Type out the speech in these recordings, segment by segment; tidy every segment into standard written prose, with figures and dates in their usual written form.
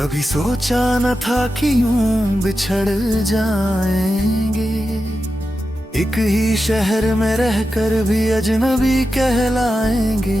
कभी सोचा न था कि यूं बिछड़ जाएंगे, एक ही शहर में रहकर भी अजनबी कहलाएंगे।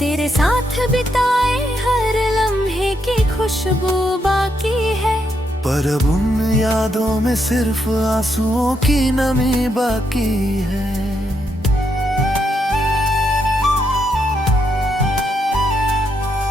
तेरे साथ बिताए हर लम्हे की खुशबू बाकी है, पर अब उन यादों में सिर्फ आंसुओं की नमी बाकी है।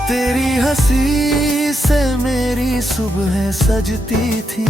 तेरी हंसी से मेरी सुबह सजती थी,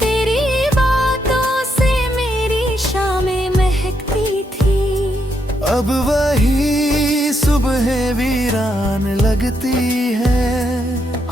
तेरी बातों से मेरी शामें महकती थी। अब वही सुबह वीरान लगती है,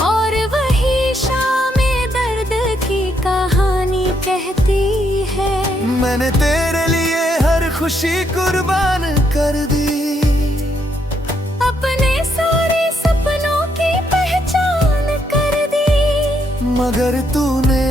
और वही शामें दर्द की कहानी कहती है। मैंने तेरे लिए हर खुशी कुर्बान कर दी, मगर तूने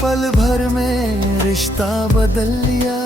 पल भर में रिश्ता बदल लिया,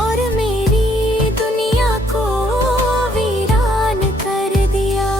और मेरी दुनिया को वीरान कर दिया।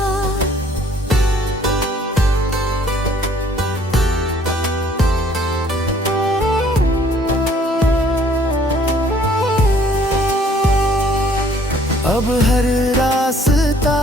अब हर रास्ता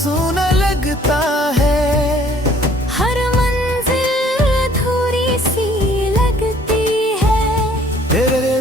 सूना लगता है,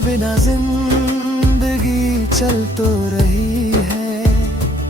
बिना जिंदगी चल तो रही है,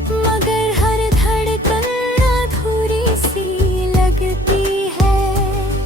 मगर हर धड़कन अधूरी सी लगती है।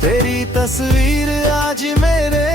तेरी तस्वीर आज मेरे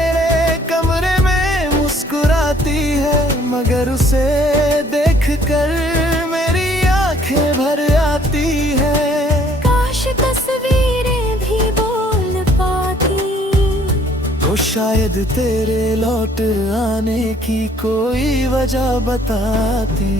कमरे में मुस्कुराती है, मगर उसे देखकर मेरी आंखें भर आती है। काश तस्वीरें भी बोल पाती, तो शायद तेरे लौट आने की कोई वजह बताती।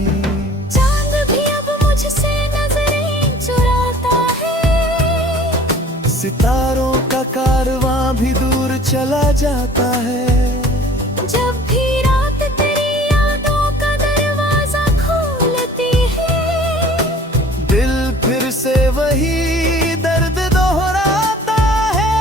चांद भी अब मुझसे नजरें चुराता है, सितारों का कारवां भी दूर चला जाता है। जब भी रात तेरी यादों का दरवाजा खोलती है, दिल फिर से वही दर्द दोहराता है।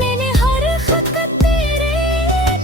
मैंने हर खत तेरे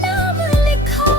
नाम लिखा,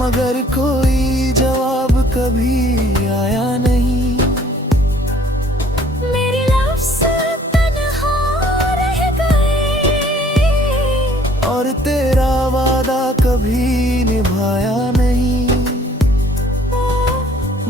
मगर कोई जवाब कभी आया नहीं। मेरे लफ्ज़ तन्हा रह गए, और तेरा वादा कभी निभाया नहीं।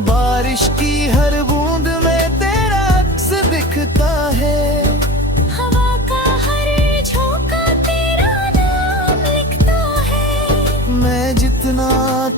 बारिश की हर बूंद में तेरा अक्स दिखता है, हवा का हर झोंका तेरा नाम लिखता है। मैं जितना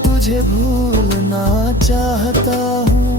तुझे भूलना चाहता हूँ,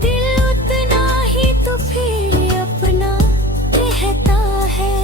दिल उतना ही तो फिर अपना कहता है।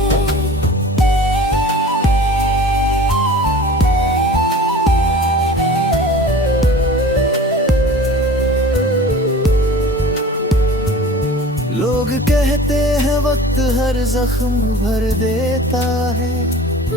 लोग कहते हैं वक्त हर जख्म भर देता है,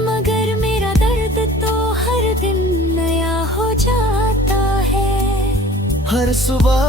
मगर मेरा दर्द तो हर दिन नया हो जाता है। हर सुबह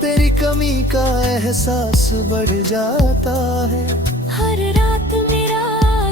तेरी कमी का एहसास बढ़ जाता है, हर रात मेरा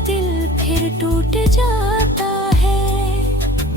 दिल फिर टूट जाता है।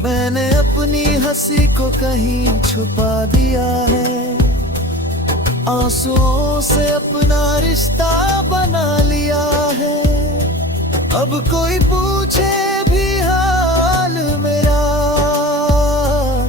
मैंने अपनी हंसी को कहीं छुपा दिया है, आंसुओं से अपना रिश्ता बना लिया है। अब कोई पूछे भी हाल मेरा,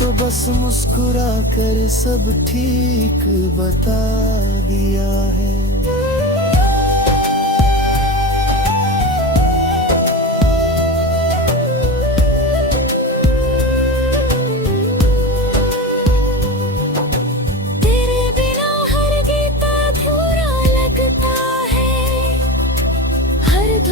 तो बस मुस्कुरा कर सब ठीक बता दिया है।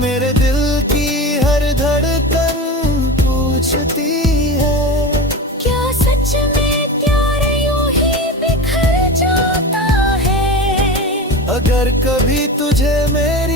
मेरे दिल की हर धड़कन पूछती है, क्या सच में प्यार यूं ही बिखर जाता है? अगर कभी तुझे मेरे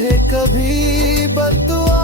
मुझे कभी बद्दुआ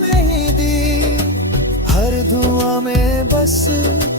नहीं दी, हर दुआ में बस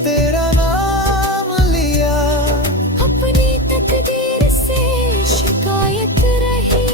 तेरा नाम लिया। अपनी तकदीर से शिकायत रही,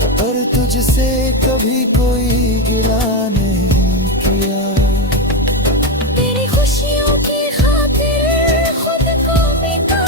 पर तुझसे कभी कोई गिला नहीं किया। तेरी खुशियों की खातिर खुद को मिटा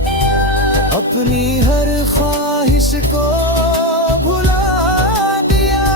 दिया, अपनी हर ख्वाहिश को भुला दिया।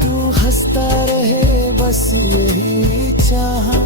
तू हंसता रहे बस यही चाहा,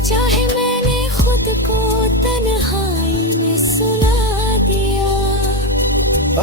चाहे मैंने खुद को तन्हाई में सुला दिया।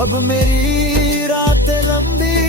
अब मेरी रात लंबी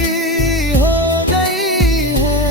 हो गई है,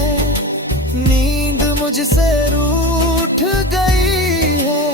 नींद मुझसे रूठ गई है।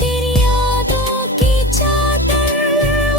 तेरी यादों की चादर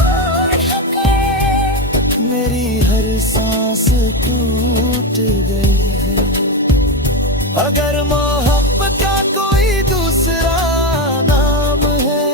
ओढ़ कर मेरी हर सांस टूट गई है। अगर मोहब्बत का कोई दूसरा नाम है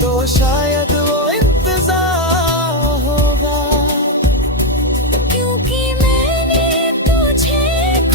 तो शायद वो इंतजार होगा, क्योंकि मैंने तुझे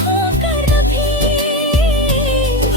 खोकर भी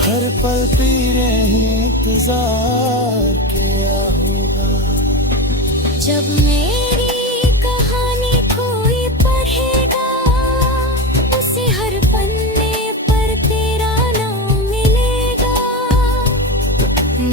हर पल पी रहे इंतजार क्या होगा। जब मेरी कहानी कोई पढ़ेगा, उसे हर पन्ने पर तेरा नाम मिलेगा।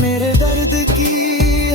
मेरे दर्द की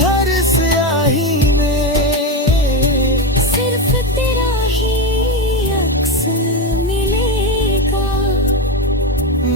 हर स्याही में सिर्फ तेरा ही अक्स मिलेगा।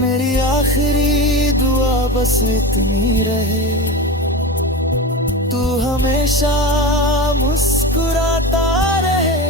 मेरी आखिरी दुआ बस इतनी रहे, तू हमेशा मुस्कुराता रहे।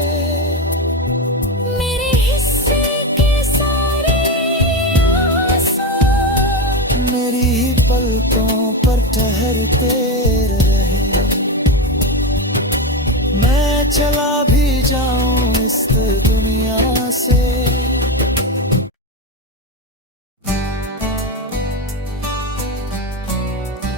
मेरे हिस्से के सारे आंसू मेरी ही पलकों पर ठहरते रहे। मैं चला भी जाऊं इस दुनिया से,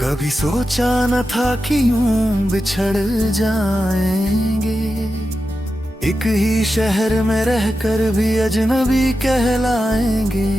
कभी सोचा न था कि यूं बिछड़ जाएंगे। एक ही शहर में रहकर भी अजनबी कहलाएंगे।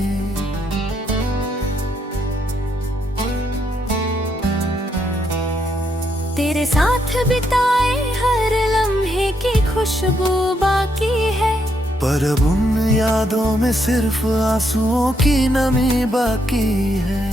तेरे साथ बिताए हर लम्हे की खुशबू बाकी है, पर अब उन यादों में सिर्फ आंसुओं की नमी बाकी है।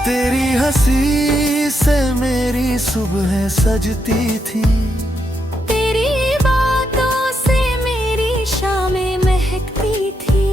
तेरी हंसी से मेरी सुबह सजती थी, तेरी बातों से मेरी शामें महकती थी।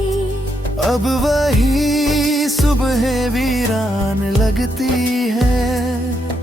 अब वही सुबह वीरान लगती है,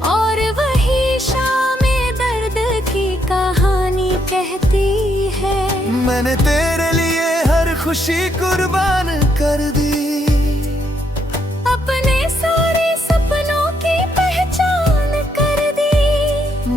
और वही शामें दर्द की कहानी कहती है। मैंने तेरे लिए हर खुशी कुर्बान कर दी, अपने सारे सपनों की पहचान कर दी।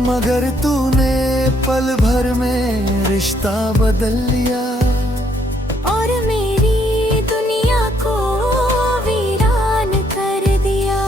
मगर तूने पल भर में रिश्ता बदल लिया, और मेरी दुनिया को वीरान कर दिया।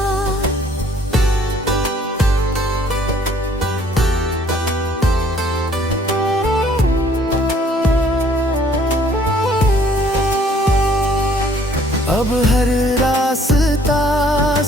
अब हर रास्ता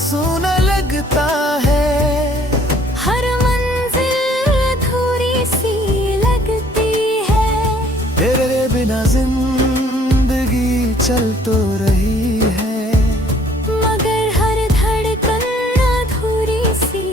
सूना लगता है, हर मंजिल अधूरी सी लगती है। तेरे बिना जिंदगी चल तो रही है, मगर हर धड़कन अधूरी सी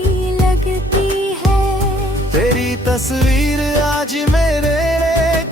लगती है। तेरी तस्वीर आज मेरे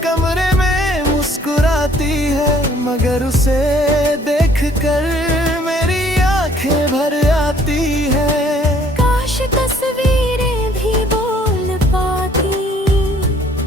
कमरे में मुस्कुराती है, मगर उसे देख कर मेरी आंखें भर आती है। काश तस्वीरें भी बोल पाती,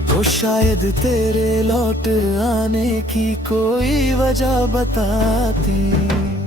तो शायद तेरे लौट आने की कोई वजह बताती।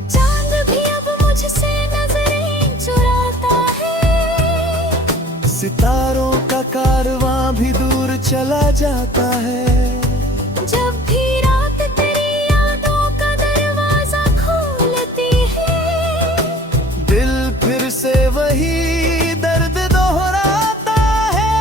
चांद भी अब मुझसे नजरें चुराता है, सितारों का कारवां भी दूर चला जाता है। जब भी रात तेरी यादों का दरवाजा खोलती है, दिल फिर से वही दर्द दोहराता है।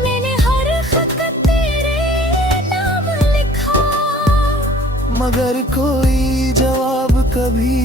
मैंने हर खत तेरे नाम लिखा, मगर कोई जवाब कभी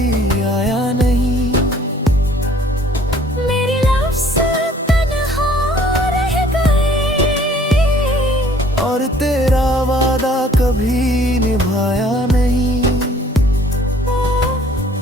आया नहीं। मेरे लफ्ज़ तन्हा रह गए, और तेरा वादा कभी निभाया नहीं।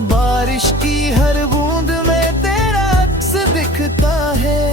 बारिश की हर बूंद में तेरा अक्स दिखता है।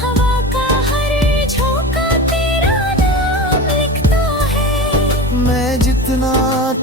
हवा का हर झोंका तेरा नाम लिखता है। मैं जितना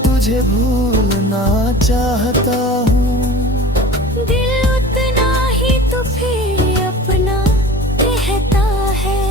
तुझे भूलना चाहता हूँ, दिल उतना ही तो फिर अपना कहता है।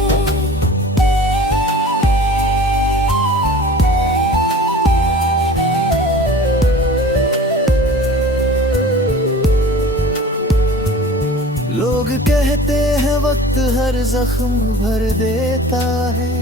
लोग कहते हैं वक्त हर जख्म भर देता है,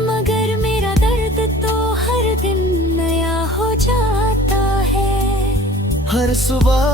मगर मेरा दर्द तो हर दिन नया हो जाता है। हर सुबह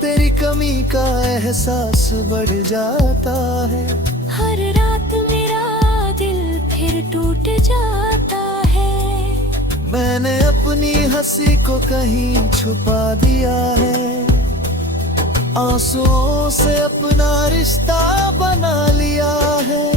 तेरी कमी का एहसास बढ़ जाता है। हर रात मेरा दिल फिर टूट जाता है। मैंने अपनी हंसी को कहीं छुपा दिया है, आंसुओं से अपना रिश्ता बना लिया है।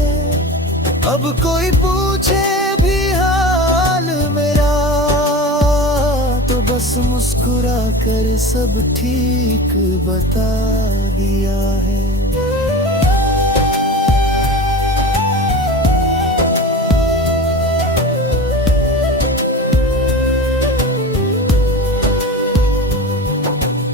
अब कोई पूछे भी हाल मेरा, तो बस मुस्कुरा कर सब ठीक बता दिया है।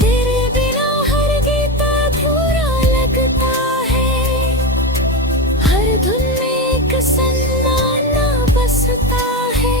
तेरे बिना हर गीत अधूरा लगता है, हर धुन में एक सन्नाटा बसता है।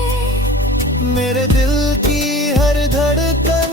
मेरे दिल की हर धड़कन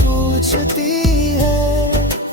पूछती है,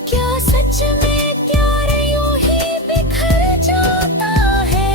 क्या सच में प्यार यूं ही बिखर जाता है?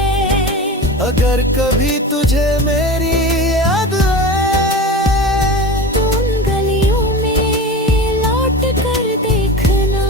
अगर कभी तुझे मेरी याद आए, तो उन गलियों में लौट कर देखना,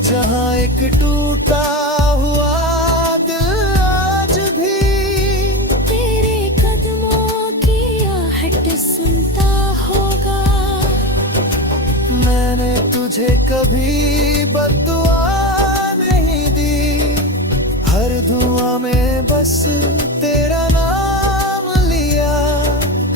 जहाँ एक टूटा हुआ दिल आज भी तेरे कदमों की आहट सुनता होगा। मैंने तुझे कभी बद्दुआ नहीं दी, हर दुआ में बस तेरा नाम लिया।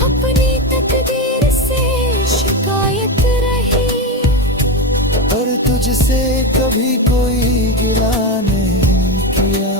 अपनी तकदीर से शिकायत रही, पर तुझसे कभी कोई गिला नहीं किया।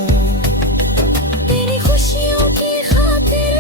तेरी खुशियों की खातिर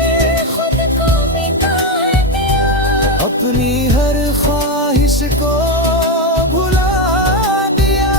खुद को मिटा दिया। अपनी हर ख्वाहिश को भुला दिया।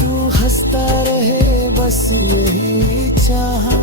तू हंसता रहे बस यही चाहा,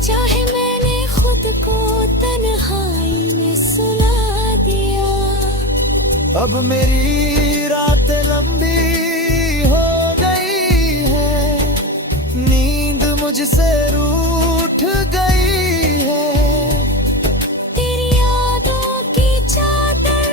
चाहे मैंने खुद को तन्हाई में सुला दिया। अब मेरी रात लंबी हो गई है, नींद मुझसे रूठ गई है। तेरी यादों की चादर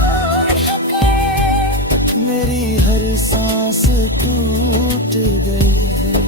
ओढ़ कर मेरी हर सांस टूट गई है।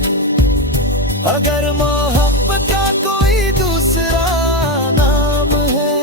अगर मोहब्बत का कोई दूसरा नाम है,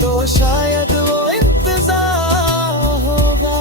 तो शायद वो इंतजार होगा।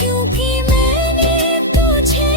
क्योंकि मैंने तुझे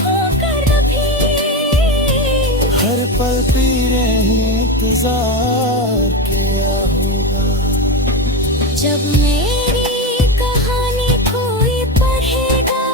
खोकर भी हर पल पी रहे इंतजार क्या होगा। जब मेरी कहानी कोई पढ़ेगा,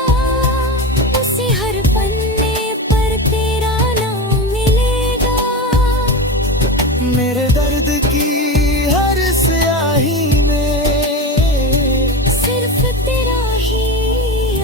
उसे हर पन्ने पर तेरा नाम मिलेगा। मेरे दर्द की हर स्याही में सिर्फ तेरा ही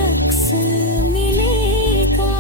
अक्स मिलेगा।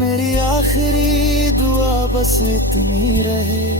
मेरी आखिरी दुआ बस इतनी रहे,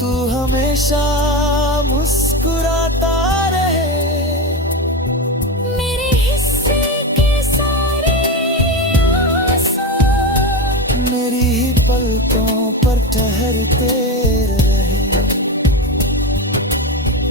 तू हमेशा मुस्कुरा मुस्कुराता रहे। मेरे हिस्से के सारे आंसू मेरी ही पलकों पर ठहरते रहे।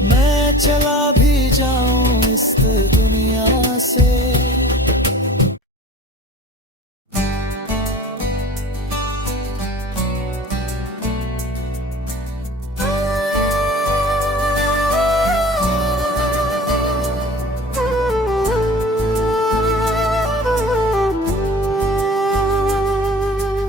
मैं चला भी जाऊं इस दुनिया से।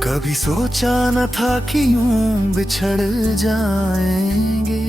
कभी सोचा न था कि यूं बिछड़ जाएंगे।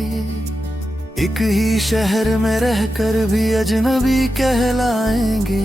एक ही शहर में रहकर भी अजनबी कहलाएंगे।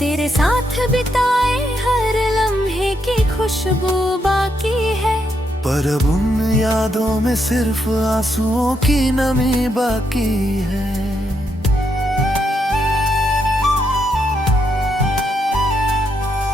तेरे साथ बिताए हर लम्हे की खुशबू बाकी है, पर अब उन यादों में सिर्फ आंसुओं की नमी बाकी है।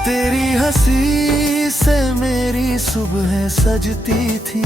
तेरी हंसी से मेरी सुबह सजती थी।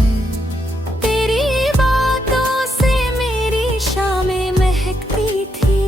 तेरी बातों से मेरी शामें महकती थी।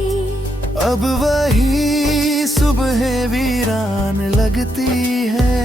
अब वही सुबह वीरान लगती है,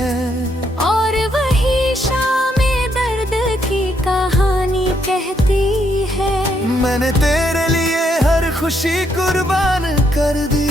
और वही शामें दर्द की कहानी कहती है। मैंने तेरे लिए हर खुशी कुर्बान कर दी।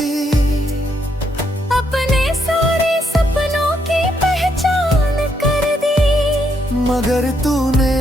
अपने सारे सपनों की पहचान कर दी, मगर तूने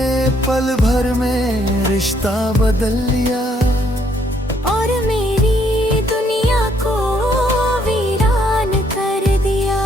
पल भर में रिश्ता बदल लिया। और मेरी दुनिया को वीरान कर दिया।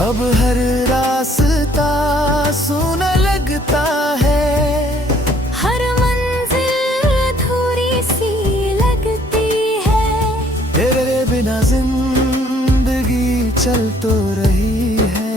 अब हर रास्ता सूना लगता है। हर मंजिल अधूरी सी लगती है। तेरे बिना जिंदगी चल तो रही है,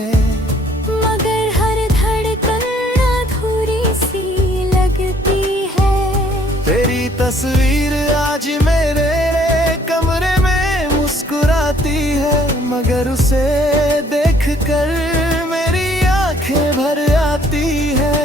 मगर हर धड़कन अधूरी सी लगती है। तेरी तस्वीर आज मेरे कमरे में मुस्कुराती है, मगर उसे देख कर मेरी आंखें भर आती है।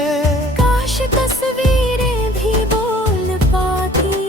काश तस्वीरें भी बोल पाती,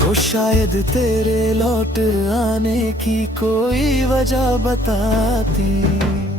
तो शायद तेरे लौट आने की कोई वजह बताती।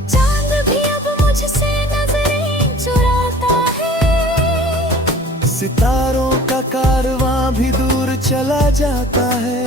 चांद भी अब मुझसे नजरें चुराता है। सितारों का कारवां भी दूर चला जाता है।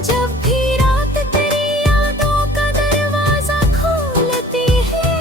जब भी रात तेरी यादों का दरवाजा खोलती है,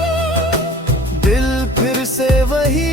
दिल फिर से वही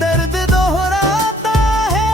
दर्द दोहराता है।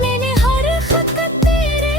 मैंने हर खत तेरे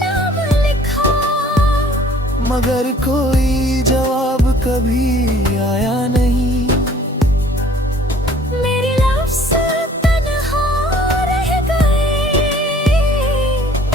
नाम लिखा, मगर कोई जवाब कभी आया नहीं। मेरे लफ्ज़ तन्हा रह गए,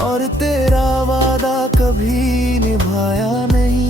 और तेरा वादा कभी निभाया नहीं।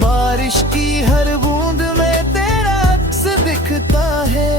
बारिश की हर बूंद में तेरा अक्स दिखता है।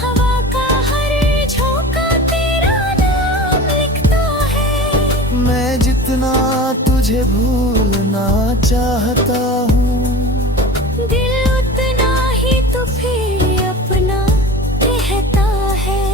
हवा का हर झोंका तेरा नाम लिखता है। मैं जितना तुझे भूलना चाहता हूँ, दिल उतना ही तो फिर अपना कहता है।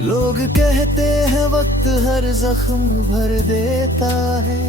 लोग कहते हैं वक्त हर जख्म भर देता है,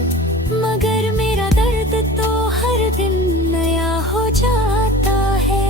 मगर मेरा दर्द तो हर दिन नया हो जाता है।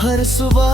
हर सुबह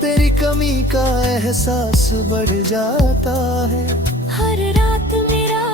तेरी कमी का एहसास बढ़ जाता है। हर रात मेरा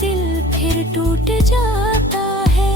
दिल फिर टूट जाता है।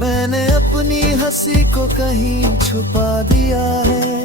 मैंने अपनी हंसी को कहीं छुपा दिया है।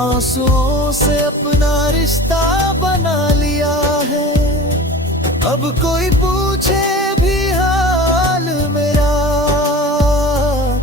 आंसुओं से अपना रिश्ता बना लिया है। अब कोई पूछे भी हाल मेरा,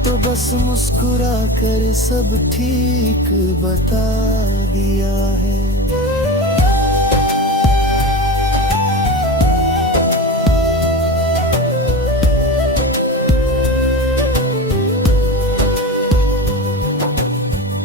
तो बस मुस्कुरा कर सब ठीक बता दिया है।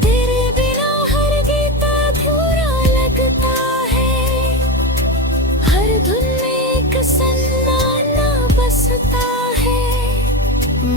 तेरे बिना हर गीत अधूरा लगता है, हर धुन में एक सन्नाटा बसता है।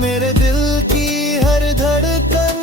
मेरे दिल की हर धड़कन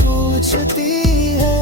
पूछती है,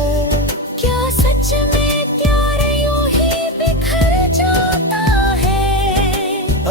क्या सच में प्यार यूं ही बिखर जाता है?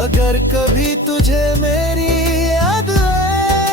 अगर कभी तुझे मेरी याद आए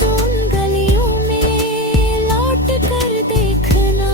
तो उन गलियों में लौट कर देखना,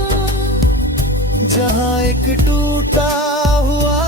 जहाँ एक टूटा हुआ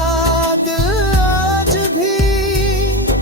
दिल आज भी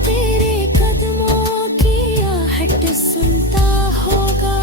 तेरे कदमों की आहट सुनता होगा।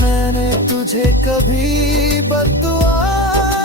मैंने तुझे कभी बद्दुआ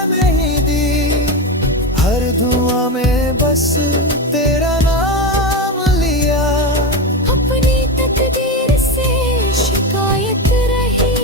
नहीं दी, हर दुआ में बस तेरा नाम लिया। अपनी तकदीर से शिकायत रही,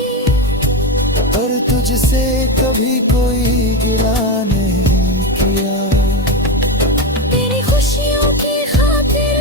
पर तुझसे कभी कोई गिला नहीं किया। तेरी खुशियों की खातिर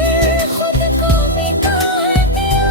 खुद को मिटा दिया।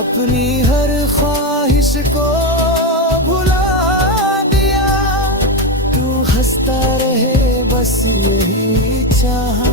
अपनी हर ख्वाहिश को भुला दिया। तू हंसता रहे बस यही चाहा।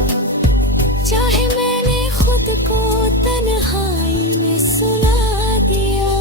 चाहे मैंने खुद को तन्हाई में सुला दिया।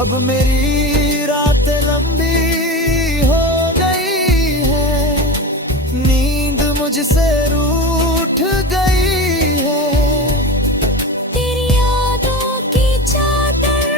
अब मेरी रात लंबी हो गई है, नींद मुझसे रूठ गई है। तेरी यादों की चादर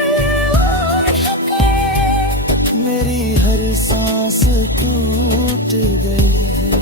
ओढ़ कर मेरी हर सांस टूट गई है।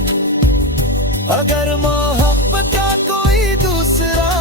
अगर मोहब्बत का कोई दूसरा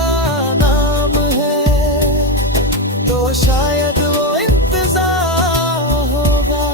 नाम है, तो शायद वो इंतजार होगा।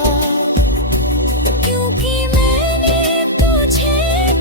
क्योंकि मैंने तुझे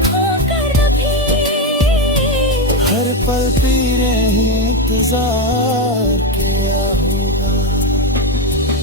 खोकर भी हर पल पी रहे इंतजार क्या होगा।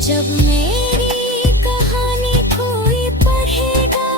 जब मेरी कहानी कोई पढ़ेगा,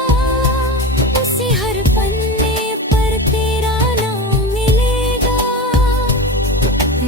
उसे हर पन्ने पर तेरा नाम मिलेगा।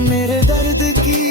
मेरे दर्द की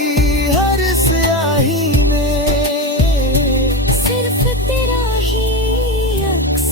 हर स्याही में सिर्फ तेरा ही अक्स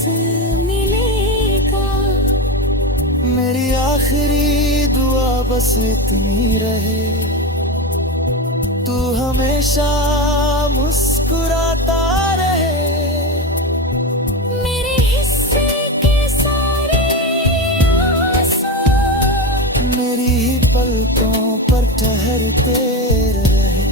मिलेगा। मेरी आखिरी दुआ बस इतनी रहे, तू हमेशा मुस्कुराता रहे।